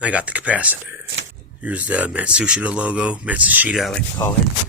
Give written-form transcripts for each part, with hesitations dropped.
I got the capacitor. Here's the Matsushita logo, Matsushita I like to call it.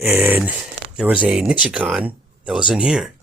And there was a Nichicon that was in here.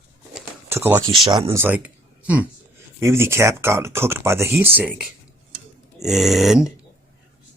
Took a lucky shot and was like, maybe the cap got cooked by the heatsink. And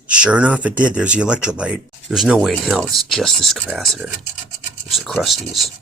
sure enough, it did. There's the electrolyte. There's no way in hell it's just this capacitor. There's the crusties.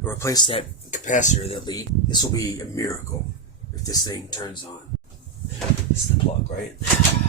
To replace that capacitor that leaked, this will be a miracle if this thing turns on. This is the plug, right?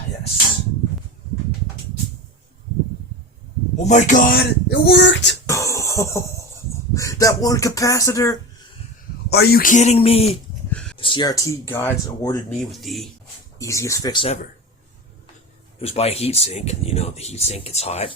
Yes. Oh my god! It worked! That one capacitor? Are you kidding me? The CRT guides awarded me with the easiest fix ever. It was by a heatsink, and you know, the heatsink gets hot,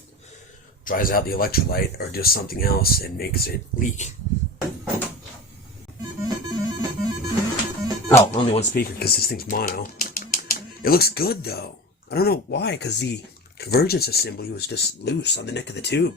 dries out the electrolyte, or does something else and makes it leak. Oh, only one speaker because this thing's mono. It looks good though. I don't know why, because the convergence assembly was just loose on the neck of the tube.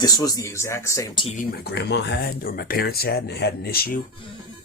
This was the exact same TV my grandma had, or my parents had, and it had an issue.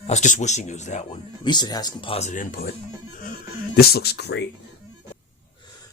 I was just wishing it was that one. At least it has composite input. This looks great.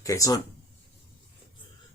Okay, it's on.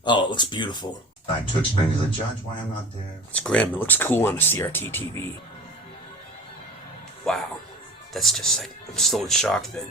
Oh, it looks beautiful. I'd like to explain to the judge why I'm not there. It's grim. It looks cool on a CRT TV. Wow. That's just like, I'm still in shock that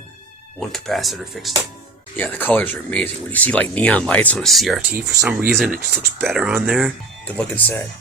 one capacitor fixed it. Yeah, the colors are amazing. When you see like neon lights on a CRT, for some reason it just looks better on there. Good looking set.